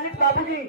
सम्मानित बाबूजी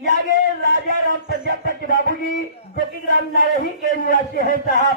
यागे राजा राम प्रजापति बाबूजी जो कि ग्राम नारही के निवासी है साहब,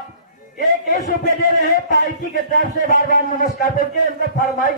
21 रुपये दे रहे हैं पार्टी की तरफ से। बार बार नमस्कार करके उनके फरमाइश